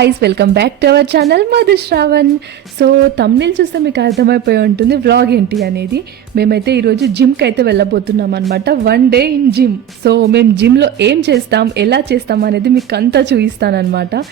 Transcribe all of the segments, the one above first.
Guys, welcome back to our channel Madhushravan. So thumbnail చూస్తే మీకు అర్థమైపోయి ఉంటుంది వ్లాగ్ ఏంటి అనేది. మేమైతే ఈరోజు జిమ్కి అయితే వెళ్ళబోతున్నాం అనమాట. 1 డే ఇన్ జిమ్. సో మేము జిమ్లో ఏం చేస్తాం, ఎలా చేస్తాం అనేది మీకు అంతా చూపిస్తానమాట.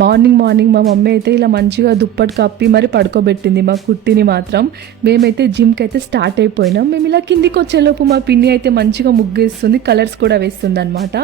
మార్నింగ్ మా మమ్మీ అయితే ఇలా మంచిగా దుప్పటి కప్పి మరి పడుకోబెట్టింది మా కుట్టిని మాత్రం. మేమైతే జిమ్కి అయితే స్టార్ట్ అయిపోయినాం. మేము ఇలా కిందికి వచ్చేలోపు మా పిన్ని అయితే మంచిగా ముగ్గేస్తుంది, కలర్స్ కూడా వేస్తుంది అనమాట.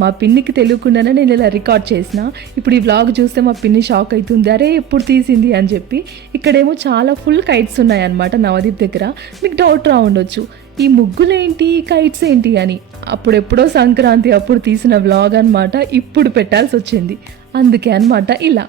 మా పిన్నికి తెలియకుండానే నేను ఇలా రికార్డ్ చేసిన. ఇప్పుడు ఈ వ్లాగ్ చూస్తే మా పిన్ని షాక్ అవుతుంది, అరే ఎప్పుడు తీసింది అని చెప్పి. ఇక్కడేమో చాలా ఫుల్ కైట్స్ ఉన్నాయన్నమాట నవదీప్ దగ్గర. మీకు డౌట్ రా ఉండొచ్చు, ఈ ముగ్గులు ఏంటి, కైట్స్ ఏంటి అని. అప్పుడెప్పుడో సంక్రాంతి అప్పుడు తీసిన వ్లాగ్ అనమాట, ఇప్పుడు పెట్టాల్సి వచ్చింది. అందుకే అనమాట ఇలా.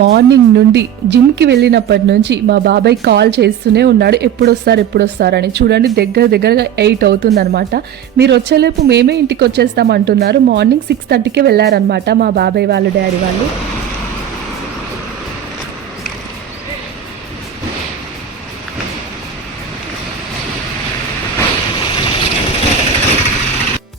మార్నింగ్ నుండి జిమ్కి వెళ్ళినప్పటి నుంచి మా బాబాయ్ కాల్ చేస్తూనే ఉన్నాడు, ఎప్పుడొస్తారని. చూడండి, దగ్గరగా 8 అవుతుందనమాట. మీరు వచ్చేలేపు మేమే ఇంటికి వచ్చేస్తామంటున్నారు. మార్నింగ్ 6:30కే వెళ్ళారనమాట మా బాబాయ్ వాళ్ళు, డాడీ వాళ్ళు.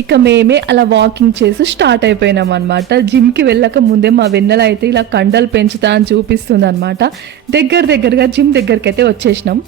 ఇక మేమే అలా వాకింగ్ చేసి స్టార్ట్ అయిపోయినాం అనమాట. జిమ్కి వెళ్ళక ముందే మా వెన్నెల అయితే ఇలా కండలు పెంచుతా అని చూపిస్తుంది అనమాట. దగ్గరగా జిమ్ దగ్గరికి అయితే వచ్చేసినాం.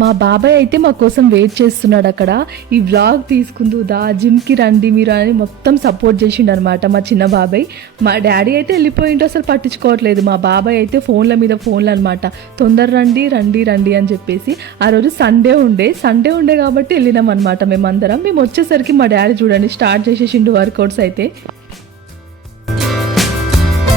మా బాబాయ్ అయితే మా కోసం వెయిట్ చేస్తున్నాడు అక్కడ. ఈ వ్లాగ్ తీసుకుందా జిమ్కి రండి మీరు అని మొత్తం సపోర్ట్ చేసిండు అనమాట మా చిన్న బాబాయ్. మా డాడీ అయితే వెళ్ళిపోయింటో అసలు పట్టించుకోవట్లేదు. మా బాబాయ్ అయితే ఫోన్ల మీద ఫోన్లు అనమాట. తొందర రండి అని చెప్పేసి. ఆ రోజు సండే ఉండే కాబట్టి వెళ్ళినాం అనమాట మేమందరం. మేము వచ్చేసరికి మా డాడీ చూడండి స్టార్ట్ చేసేసిండు వర్కౌట్స్ అయితే.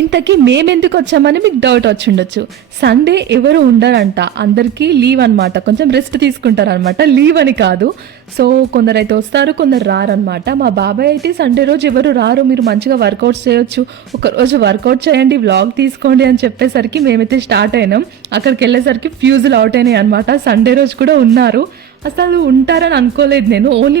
ఇంతకీ మేమెందుకు వచ్చామని మీకు డౌట్ వచ్చిండొచ్చు. సండే ఎవరు ఉండరంట, అందరికీ లీవ్ అనమాట. కొంచెం రెస్ట్ తీసుకుంటారనమాట, లీవ్ అని కాదు. సో కొందరైతే వస్తారు, కొందరు రారనమాట. మా బాబాయ్ అయితే సండే రోజు ఎవరు రారు, మీరు మంచిగా వర్కౌట్స్ చేయొచ్చు, ఒకరోజు వర్కౌట్ చేయండి, వ్లాగ్ తీసుకోండి అని చెప్పేసరికి మేమైతే స్టార్ట్ అయినాం. అక్కడికి వెళ్ళేసరికి ఫ్యూజులు అవుట్ అయినాయి అనమాట. సండే రోజు కూడా ఉన్నారు. అసలు ఉంటారని అనుకోలేదు నేను, ఓన్లీ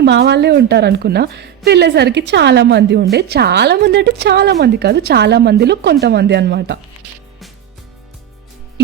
మా వాళ్ళే ఉంటారు అనుకున్నా. వెళ్ళేసరికి చాలా మంది ఉండే. చాలా మంది అంటే చాలా మంది కాదు, చాలా మందిలో కొంతమంది అనమాట.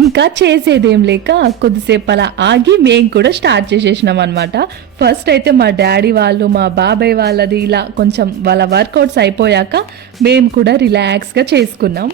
ఇంకా చేసేదేం లేక కొద్దిసేపు అలా ఆగి మేము కూడా స్టార్ట్ చేసేసినాం అనమాట. ఫస్ట్ అయితే మా డాడీ వాళ్ళు, మా బాబాయ్ వాళ్ళది ఇలా కొంచెం వాళ్ళ వర్కౌట్స్ అయిపోయాక మేము కూడా రిలాక్స్గా చేసుకున్నాం.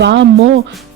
వామ్మో,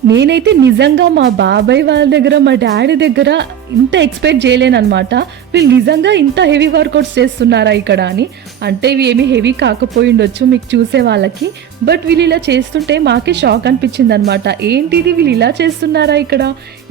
నేనైతే నిజంగా మా బాబాయ్ వాళ్ళ దగ్గర, మా డాడీ దగ్గర ఇంత ఎక్స్పెక్ట్ చేయలేనమాట. వీళ్ళు నిజంగా ఇంత హెవీ వర్కౌట్స్ చేస్తున్నారా ఇక్కడ అని. అంటే ఇవి ఏమీ హెవీ కాకపోయి ఉండొచ్చు మీకు చూసే వాళ్ళకి, బట్ వీళ్ళు ఇలా చేస్తుంటే మాకే షాక్ అనిపించింది అనమాట. ఏంటిది వీళ్ళు ఇలా చేస్తున్నారా ఇక్కడ,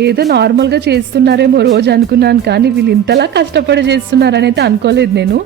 ఏదో నార్మల్గా చేస్తున్నారేమో రోజు అనుకున్నాను, కానీ వీళ్ళు ఇంతలా కష్టపడి చేస్తున్నారని అయితే అనుకోలేదు నేను.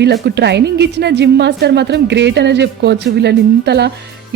వీళ్ళకు ట్రైనింగ్ ఇచ్చిన జిమ్ మాస్టర్ మాత్రం గ్రేట్ అనే చెప్పుకోవచ్చు, వీళ్ళని ఇంతలా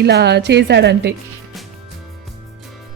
ఇలా చేశాడంటే.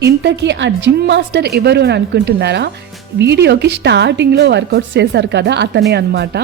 ఇంతకీ ఆ జిమ్ మాస్టర్ ఎవరు అని అనుకుంటున్నారా? వీడియోకి స్టార్టింగ్లో వర్కౌట్స్ చేశారు కదా, అతనే అన్నమాట.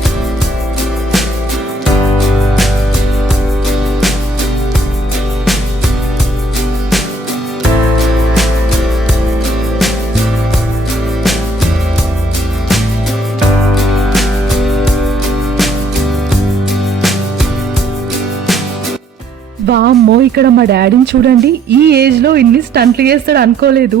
వామ్మో, ఇక్కడ మా డాడీని చూడండి, ఈ ఏజ్లో ఇన్ని స్టంట్లు చేస్తాడు అనుకోలేదు.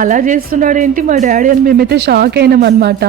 అలా చేస్తున్నాడు ఏంటి మా డాడీ అని మేమైతే షాక్ అయినాం అనమాట.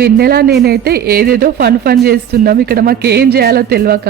వెన్నెలా నేనైతే ఏదేదో ఫన్ చేస్తున్నాం ఇక్కడ, మాకేం చేయాలో తెలియక.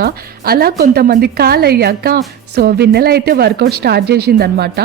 అలా కొంతమంది కాల్ అయ్యాక సో వెన్నెల అయితే వర్కౌట్ స్టార్ట్ చేసిందనమాట.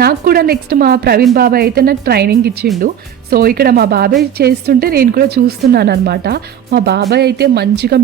నాకు కూడా నెక్స్ట్ మా ప్రవీణ్ బాబాయ్ అయితే నాకు ట్రైనింగ్ ఇచ్చిండు. సో ఇక్కడ మా బాబాయ్ చేస్తుంటే నేను కూడా చూస్తున్నాను అనమాట. మా బాబాయ్ అయితే మంచిగా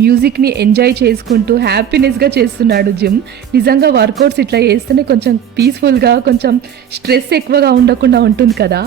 మ్యూజిక్ని ఎంజాయ్ చేసుకుంటూ హ్యాపీనెస్గా చేస్తున్నాడు జిమ్. నిజంగా వర్కౌట్స్ ఇట్లా చేస్తేనే కొంచెం పీస్ఫుల్గా, కొంచెం స్ట్రెస్ ఎక్కువగా ఉండకుండా ఉంటుంది కదా.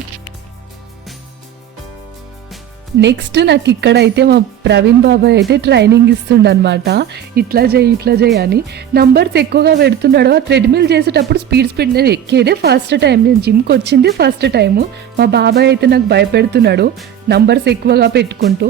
నెక్స్ట్ నాకు ఇక్కడ అయితే మా ప్రవీణ్ బాబాయ్ అయితే ట్రైనింగ్ ఇస్తుండనమాట. ఇట్లా చేయి అని నంబర్స్ ఎక్కువగా పెడుతున్నాడు. ఆ థ్రెడ్మిల్ చేసేటప్పుడు స్పీడ్ నేను ఎక్కేదే ఫస్ట్ టైం, నేను జిమ్కి వచ్చింది ఫస్ట్ టైము. మా బాబాయ్ అయితే నాకు భయపెడుతున్నాడు నంబర్స్ ఎక్కువగా పెట్టుకుంటూ.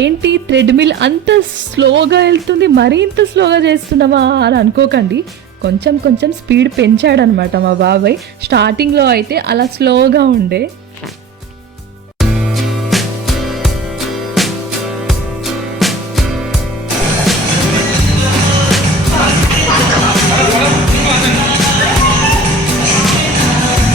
ఏంటి థ్రెడ్మిల్ అంత స్లోగా వెళ్తుంది, మరీ ఇంత స్లోగా చేస్తున్నావా అని అనుకోకండి. కొంచెం స్పీడ్ పెంచాడనమాట మా బాబాయ్. స్టార్టింగ్లో అయితే అలా స్లోగా ఉండే.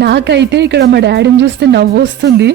నాకైతే ఇక్కడ మా డాడీని చూస్తే నవ్వు వస్తుంది.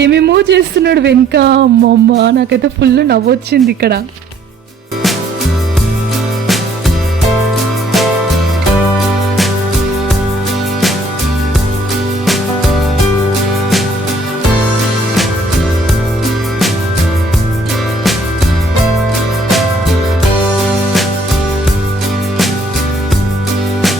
ఏమేమో చేస్తున్నాడు వెనుక. అమ్మమ్మ నాకైతే ఫుల్ నవ్వు వచ్చింది ఇక్కడ.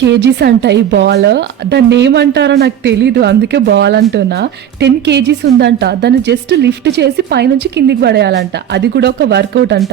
kgs అంట ఈ బాల్. దాన్ని ఏమంటారో నాకు తెలీదు, అందుకే బాల్ అంటున్నా. 10 kgs ఉందంట. దాన్ని జస్ట్ లిఫ్ట్ చేసి పైనుంచి కిందికి పడేయాలంట. అది కూడా ఒక వర్కౌట్ అంట.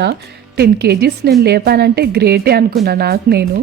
10 kgs నేను లేపానంటే గ్రేటే అనుకున్నా నాకు నేను.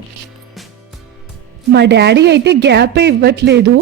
మా డాడీ అయితే గ్యాపే ఇవ్వట్లేదు.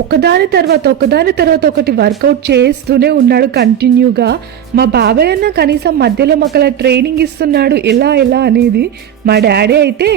ఒకదాని తర్వాత ఒకటి వర్కౌట్ చేస్తూనే ఉన్నాడు కంటిన్యూగా. మా బాబాయ్ అన్న కనీసం మధ్యలో మాకు ట్రైనింగ్ ఇస్తున్నాడు ఎలా అనేది. మా డాడీ అయితే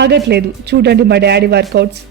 ఆగట్లేదు. చూడండి మా డాడీ వర్కౌట్స్.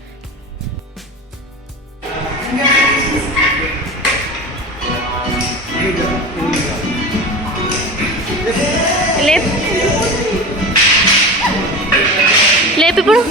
లేపు ఇప్పుడు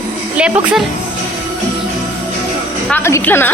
లేపు ఒకసారి గిట్లనా.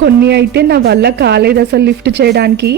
కొన్ని అయితే నా వల్ల కాలేదు అసలు లిఫ్ట్ చేయడానికి.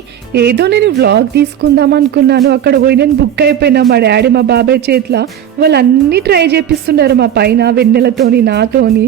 ఏదో నేను వ్లాగ్ తీసుకుందాం అనుకున్నాను, అక్కడ పోయి నేను బుక్ అయిపోయినా. మా డాడీ మా బాబాయ్ చేతిలో వాళ్ళు అన్నీ ట్రై చేపిస్తున్నారు మా పైన, వెన్నెలతోని నాతోని.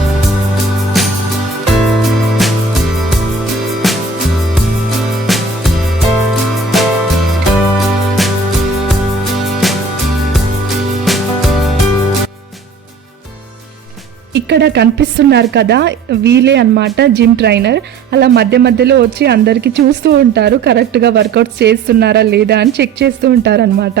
ఇక్కడ కనిపిస్తున్నారు కదా, వీలే అన్నమాట జిమ్ ట్రైనర్. అలా మధ్య మధ్యలో వచ్చి అందరికీ చూస్తూ ఉంటారు, కరెక్ట్గా వర్కౌట్స్ చేస్తున్నారా లేదా అని చెక్ చేస్తూ ఉంటారు అనమాట.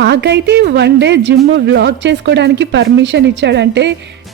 మాకైతే 1 డే జిమ్ వ్లాగ్ చేసుకోవడానికి పర్మిషన్ ఇచ్చాడంటే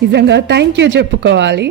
నిజంగా థ్యాంక్ యూ చెప్పుకోవాలి.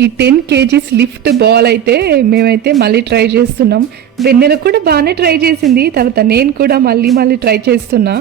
ఈ 10 kgs లిఫ్ట్ బాల్ అయితే మేమైతే మళ్ళీ ట్రై చేస్తున్నాం. వెన్నెల కూడా బాగానే ట్రై చేసింది, తర్వాత నేను కూడా మళ్ళీ ట్రై చేస్తున్నా.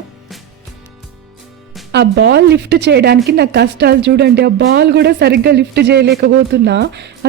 ఆ బాల్ లిఫ్ట్ చేయడానికి నా కష్టాలు చూడండి. ఆ బాల్ కూడా సరిగ్గా లిఫ్ట్ చేయలేకపోతున్నా.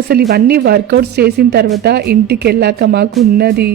అసలు ఇవన్నీ వర్కౌట్స్ చేసిన తర్వాత ఇంటికి వెళ్ళాక మాకు ఉన్నది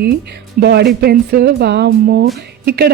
బాడీ పెయిన్స్. వామ్మో, ఇక్కడ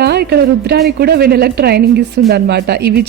రుద్రానికి కూడా వెన్నెలకు ట్రైనింగ్ ఇస్తుంది అనమాట. ఇవి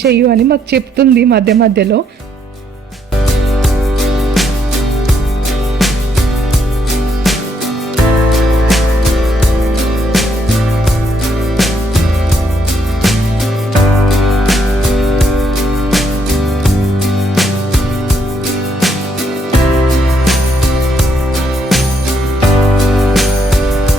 చెయ్యు అని మాకు చెప్తుంది మధ్యలో.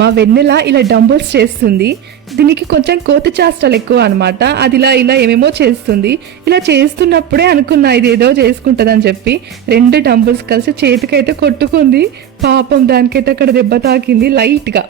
మా వెన్నెల ఇలా డంబుల్స్ చేస్తుంది. దీనికి కొంచెం కోతి చేష్టలు ఎక్కువ అనమాట. అది ఇలా ఏమేమో చేస్తుంది. ఇలా చేస్తున్నప్పుడే అనుకున్నా ఇదేదో చేసుకుంటుందని చెప్పి 2 డంబుల్స్ కలిసి చేతికైతే కొట్టుకుంది. పాపం దానికైతే అక్కడ దెబ్బ తాకింది లైట్గా.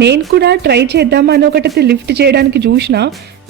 నేను కూడా ట్రై చేద్దామని ఒకటైతే లిఫ్ట్ చేయడానికి చూసిన,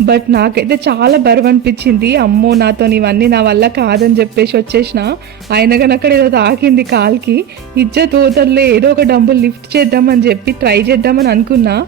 బట్ నాకైతే చాలా బరువు అనిపించింది. అమ్మో, నాతో ఇవన్నీ నా వల్ల కాదని చెప్పేసి వచ్చేసిన. అయినా కానీ అక్కడ ఏదో తాకింది కాల్కి. ఇజ్జత్ పోతలే, ఏదో ఒక డంబుల్ లిఫ్ట్ చేద్దామని చెప్పి ట్రై చేద్దామని అనుకున్నా.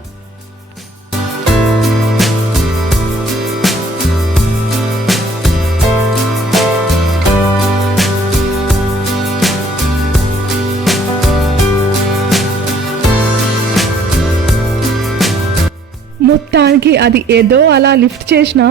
మొత్తానికి అది ఏదో అలా లిఫ్ట్ చేసిన,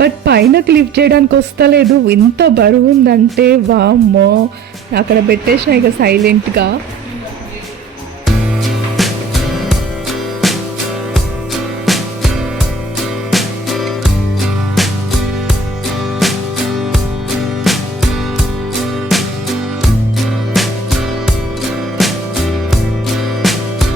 బట్ పైనకి లిఫ్ట్ చేయడానికి వస్తలేదు. ఎంత బరువు ఉందంటే వామ్మో, అక్కడ పెట్టేసిన ఇక సైలెంట్గా.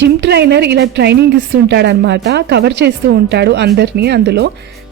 జిమ్ ట్రైనర్ ఇలా ట్రైనింగ్ ఇస్తుంటాడనమాట, కవర్ చేస్తూ ఉంటాడు అందరినీ అందులో.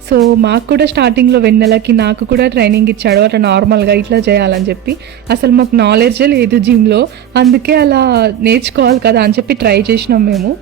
సో మాకు కూడా స్టార్టింగ్లో వెన్నెలకి నాకు కూడా ట్రైనింగ్ ఇచ్చాడు అట్లా నార్మల్గా ఇట్లా చేయాలని చెప్పి. అసలు మాకు నాలెడ్జే లేదు జిమ్లో, అందుకే అలా నేర్చుకోవాలి కదా అని చెప్పి ట్రై చేసినాం మేము.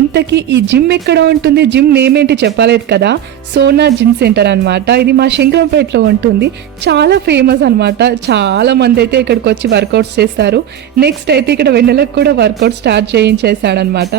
ఇంతకీ ఈ జిమ్ ఎక్కడ ఉంటుంది, జిమ్ నేమ్ ఏంటి చెప్పలేదు కదా. సోనా జిమ్ సెంటర్ అనమాట. ఇది మా శంకరంపేటలో ఉంటుంది. చాలా ఫేమస్ అనమాట. చాలా మంది అయితే ఇక్కడికి వచ్చి వర్కౌట్స్ చేస్తారు. నెక్స్ట్ అయితే ఇక్కడ వెన్నెలకు కూడా వర్కౌట్ స్టార్ట్ చేయించేసాడనమాట.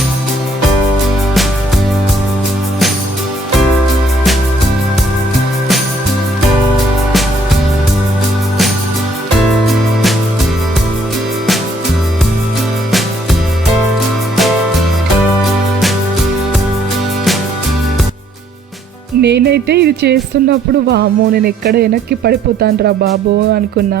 నేనైతే ఇది చేస్తున్నప్పుడు వామ్మో, నేను ఎక్కడ వెనక్కి పడిపోతాను రా బాబో అనుకున్నా.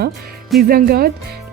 నిజంగా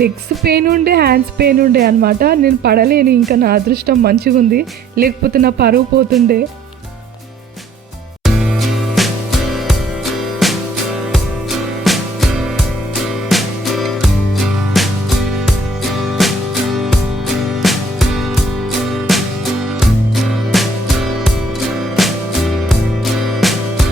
లెగ్స్ పెయిన్ ఉండే, హ్యాండ్స్ పెయిన్ ఉండే అనమాట. నేను పడలేను, ఇంకా నా అదృష్టం మంచిగా ఉంది, లేకపోతే నా పరువు పోతుండే.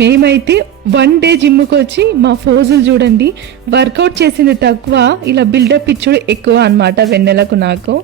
మేమైతే 1 డే జిమ్కి వచ్చి మా ఫోజులు చూడండి. వర్కౌట్ చేసింది తక్కువ, ఇలా బిల్డప్ ఇచ్చుడు ఎక్కువ అనమాట వెన్నెలకు నాకు.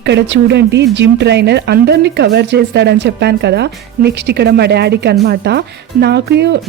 ఇక్కడ చూడండి జిమ్ ట్రైనర్ అందరినీ కవర్ చేస్తాడని చెప్పాను కదా. నెక్స్ట్ ఇక్కడ మా డాడీకి అనమాట.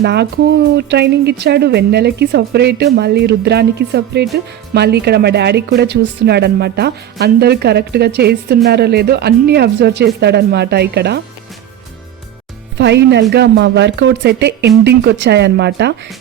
నాకు ట్రైనింగ్ ఇచ్చాడు, వెన్నెలకి సపరేట్, మళ్ళీ రుద్రానికి సపరేట్, మళ్ళీ ఇక్కడ మా డాడీకి కూడా చూస్తున్నాడు అనమాట. అందరూ కరెక్ట్గా చేస్తున్నారో లేదో అన్నీ అబ్జర్వ్ చేస్తాడనమాట. ఇక్కడ ఫైనల్గా మా వర్కౌట్స్ అయితే ఎండింగ్కి వచ్చాయన్నమాట.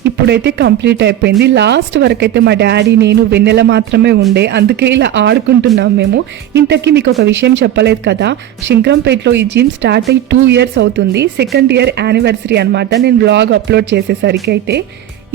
ఇప్పుడైతే కంప్లీట్ అయిపోయింది. లాస్ట్ వరకు అయితే మా డాడీ నేను వెన్నెల మాత్రమే ఉండే, అందుకే ఇలా ఆడుకుంటున్నాం మేము. ఇంతకీ మీకు ఒక విషయం చెప్పలేదు కదా, శంకరంపేటలో ఈ జిమ్ స్టార్ట్ అయ్యి 2 years అవుతుంది. 2nd year యానివర్సరీ అనమాట. నేను వ్లాగ్ అప్లోడ్ చేసేసరికి అయితే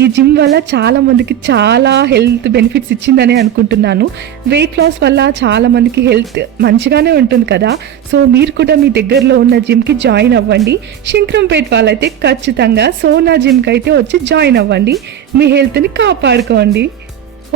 ఈ జిమ్ వల్ల చాలా మందికి చాలా హెల్త్ బెనిఫిట్స్ ఇచ్చిందని అనుకుంటున్నాను. వెయిట్ లాస్ వల్ల చాలా మందికి హెల్త్ మంచిగానే ఉంటుంది కదా. సో మీరు కూడా మీ దగ్గరలో ఉన్న జిమ్కి జాయిన్ అవ్వండి. శంకరంపేట వాళ్ళైతే ఖచ్చితంగా సోనా జిమ్కి అయితే వచ్చి జాయిన్ అవ్వండి. మీ హెల్త్ని కాపాడుకోండి.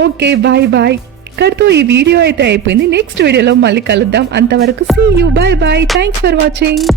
Okay, bye bye. ఇక్కడితో ఈ వీడియో అయితే అయిపోయింది. నెక్స్ట్ వీడియోలో మళ్ళీ కలుద్దాం. అంతవరకు see you, bye bye. Thanks for watching.